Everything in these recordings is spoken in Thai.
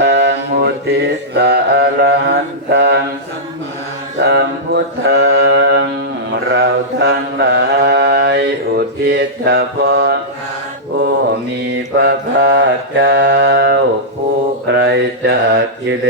ตังมุทิสาอรหันตังสัมพุทธังเราทั้งหลายอุทิศเฉพาะผู้มีพระภาคเจ้าผู้ไกลจากกิเล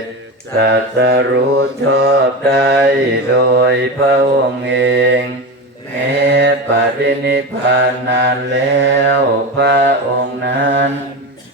สตรัสรู้ชอบได้โดยพระองค์เองแม้ปรินิพพานนานแล้วพระองค์นั้น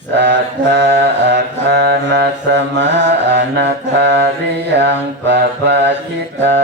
สัทธาอาคาลสมาอนาคาริยังปปาชิตา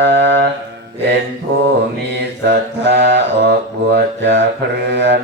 เป็นผู้มีศรัทธาออกบวชจากเรือน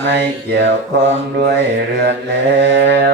ไม่เกี่ยวข้องด้วยเรือนแล้ว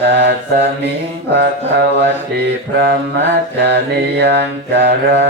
ตัสมิงภะคะวติพระมัจจริยังจารา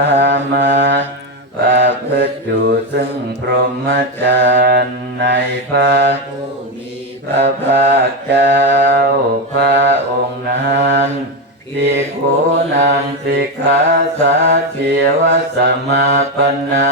มาประพฤติอยู่ซึ่งพรหมจรรย์ในพระผู้มีพระภาคเจ้าพระองค์นั้นภิกขุนังสิกขาสาเทวสมาปนา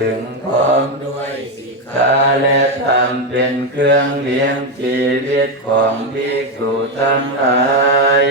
ถึงพร้อมด้วยสิกขาและธรรมเป็นเครื่องเลี้ยงชีวิตของภิกษุทั้งหลาย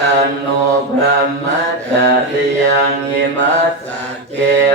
อันโนพระมัจจริยังหิมัสสะเก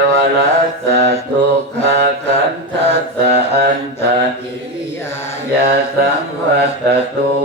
วรัสสะทุกขขันธัสสะอันตติยาสังวัตตุ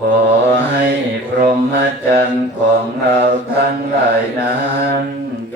ขอให้พรหมจรรย์ของเราทั้งหลายนั้น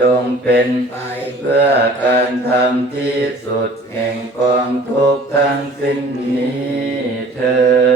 จงเป็นไปเพื่อการทำที่สุดแห่งกองทุกข์ทั้งสิ้นนี้เถิด